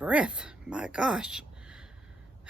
breath. My gosh.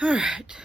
All right.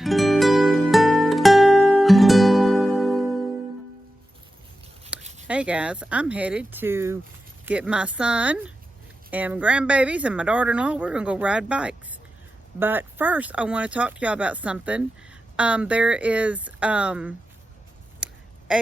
Hey guys, I'm headed to get my son and grandbabies and my daughter-in-law. We're gonna go ride bikes. But first, I want to talk to y'all about something. There is a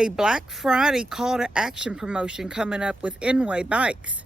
Black Friday call to action promotion coming up with Engwe Bikes.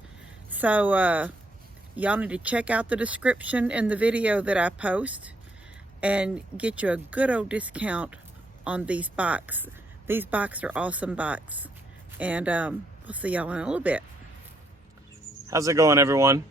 So y'all need to check out the description in the video that I post and get you a good old discount on these bikes. These bikes are awesome bikes. And we'll see y'all in a little bit. How's it going, everyone?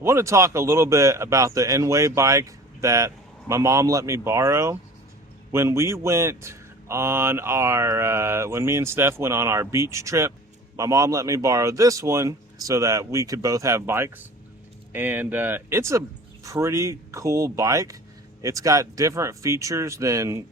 I want to talk a little bit about the Engwe bike that my mom let me borrow. When we went on our, when me and Steph went on our beach trip, my mom let me borrow this one so that we could both have bikes. And it's a pretty cool bike. It's got different features than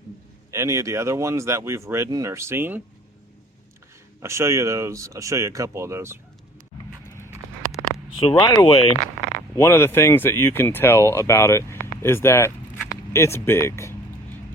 any of the other ones that we've ridden or seen. I'll show you those. I'll show you a couple of those. So right away, one of the things that you can tell about it is that it's big.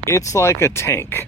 It's like a tank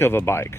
of a bike.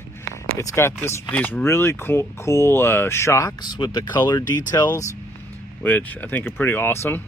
It's got these really cool shocks with the color details, which I think are pretty awesome.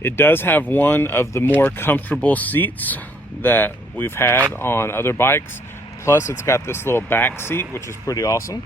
It does have one of the more comfortable seats that we've had on other bikes. Plus, it's got this little back seat, which is pretty awesome.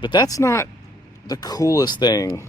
But that's not the coolest thing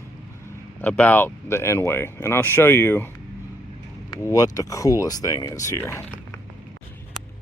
about the Engwe. And I'll show you what the coolest thing is here.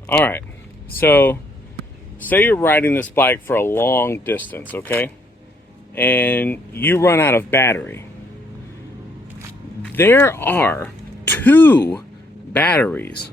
All right, so say you're riding this bike for a long distance, okay? And you run out of battery. There are 2 batteries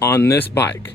on this bike.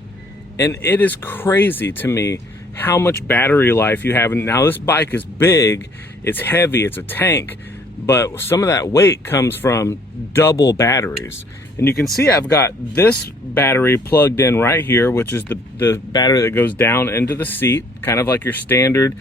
And it is crazy to me how much battery life you have. And now this bike is big, it's heavy, it's a tank, but some of that weight comes from double batteries. And you can see I've got this battery plugged in right here, which is the battery that goes down into the seat, kind of like your standard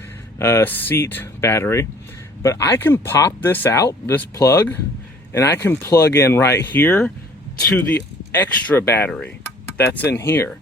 seat battery. But I can pop this out, this plug, and I can plug in right here to the extra battery that's in here.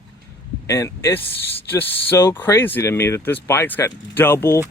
And it's just so crazy to me that this bike's got double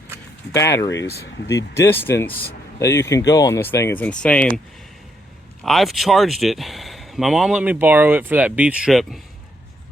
batteries. The distance that you can go on this thing is insane. I've charged it. My mom let me borrow it for that beach trip. That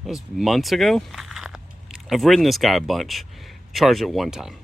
was months ago. I've ridden this guy a bunch. Charged it one time.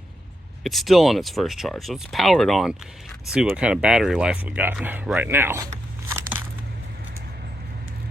It's still on its first charge. Let's power it on and see what kind of battery life we got right now.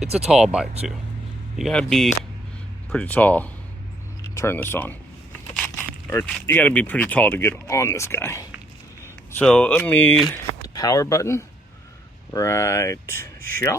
It's a tall bike too. You gotta be pretty tall to turn this on, or you got to be pretty tall to get on this guy. So let me the power button right here.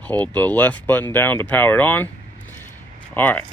Hold the left button down to power it on. All right,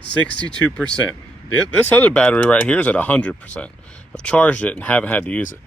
62%. This other battery right here is at 100%. I've charged it and haven't had to use it.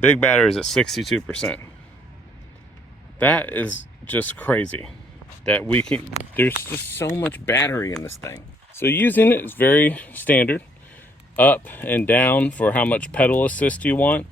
Big battery is at 62%. That is just crazy that we can, there's just so much battery in this thing. So using it is very standard. Up and down for how much pedal assist you want.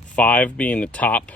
5 being the top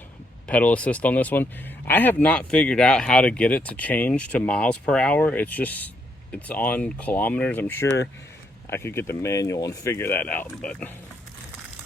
pedal assist on this one. I have not figured out how to get it to change to miles per hour. It's on kilometers. I'm sure I could get the manual and figure that out, but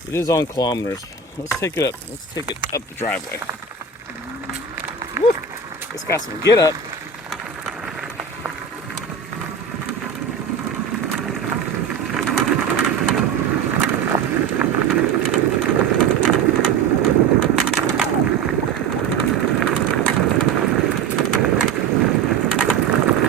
it is on kilometers. Let's take it up. Let's take it up the driveway. Woo. It's got some get up.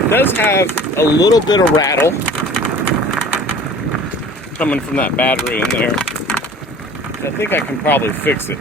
It does have a little bit of rattle coming from that battery in there. I think I can probably fix it.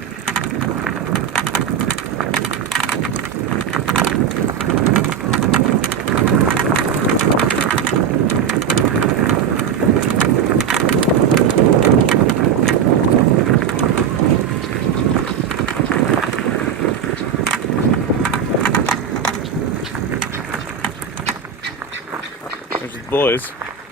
There's the boys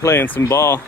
playing some ball.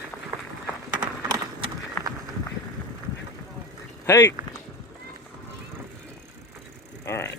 Hey. All right.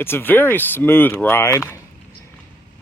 It's a very smooth ride.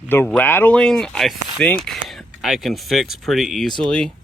The rattling, I think I can fix pretty easily.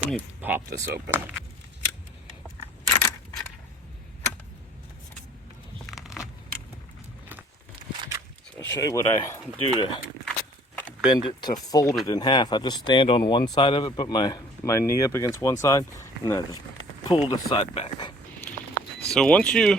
Let me pop this open. So I'll show you what I do to bend it, to fold it in half. I just stand on one side of it, put my knee up against one side, and then I just pull the side back. So once you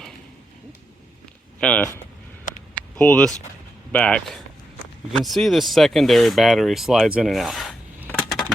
kind of pull this back, you can see this secondary battery slides in and out.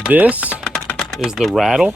This is the rattle.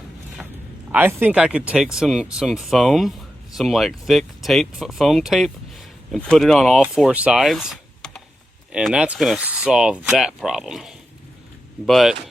I think I could take some foam, some like thick tape, foam tape, and put it on all four sides, and that's gonna solve that problem. But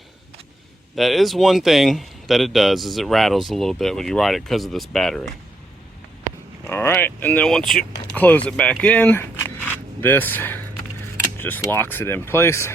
that is one thing that it does, is it rattles a little bit when you ride it because of this battery. All right, and then once you close it back in, this just locks it in place,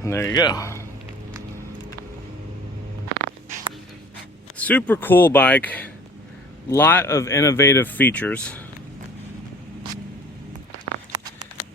and there you go. Super cool bike, lot of innovative features.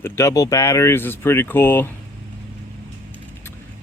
The double batteries is pretty cool.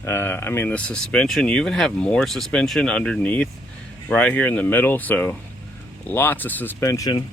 I mean, the suspension, you even have more suspension underneath right here in the middle, so lots of suspension.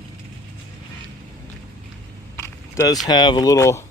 It does have a little,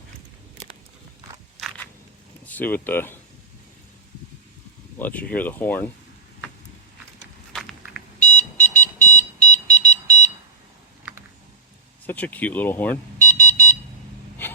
let's see what the, let you hear the horn. Such a cute little horn.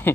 You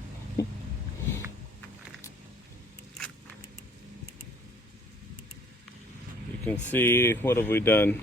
can see, what have we done?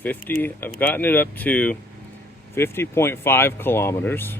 50, I've gotten it up to 50.5 kilometers.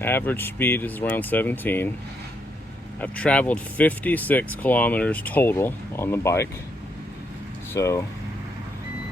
Average speed is around 17. I've traveled 56 kilometers total on the bike. So,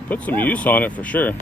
put some use on it for sure.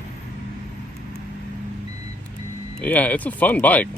But yeah, it's a fun bike.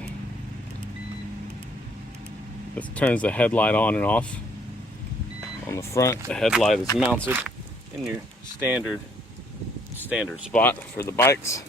This turns the headlight on and off. On the front, the headlight is mounted in your standard spot for the bikes.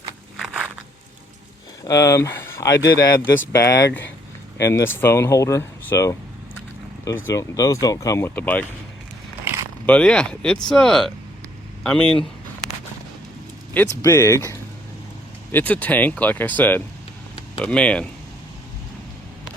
I did add this bag and this phone holder, so those don't come with the bike. But yeah, it's I mean, it's big. It's a tank, like I said, but man,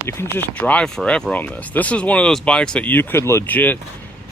you can just drive forever on this. This is one of those bikes that you could legit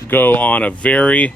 go on a very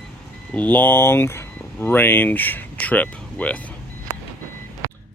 long range trip with.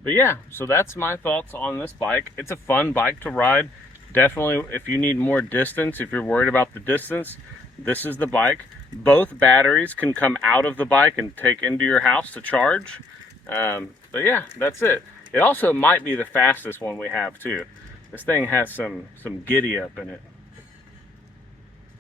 But yeah, so that's my thoughts on this bike. It's a fun bike to ride. Definitely, if you need more distance, if you're worried about the distance, this is the bike. Both batteries can come out of the bike and take into your house to charge. But yeah, that's it. It also might be the fastest one we have too. This thing has some giddy up in it.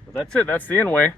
But that's it. That's the Engwe.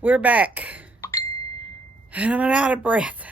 We're back. And I'm out of breath.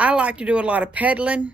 I like to do a lot of pedaling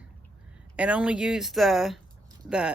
and only use the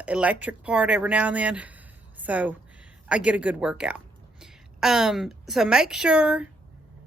electric part every now and then. So I get a good workout. So make sure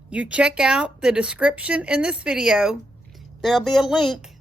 you check out the description in this video. There'll be a link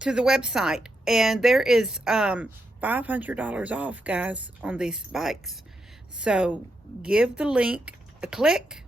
to the website, and there is $500 off, guys, on these bikes. So give the link a click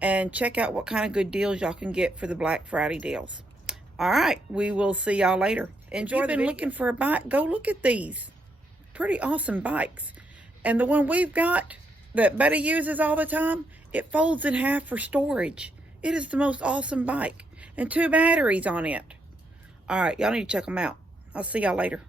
and check out what kind of good deals y'all can get for the Black Friday deals. All right, we will see y'all later. Enjoy. If you've been looking for a bike, go look at these pretty awesome bikes. And the one we've got that Buddy uses all the time, it folds in half for storage. It is the most awesome bike, and 2 batteries on it. All right, y'all need to check them out. I'll see y'all later.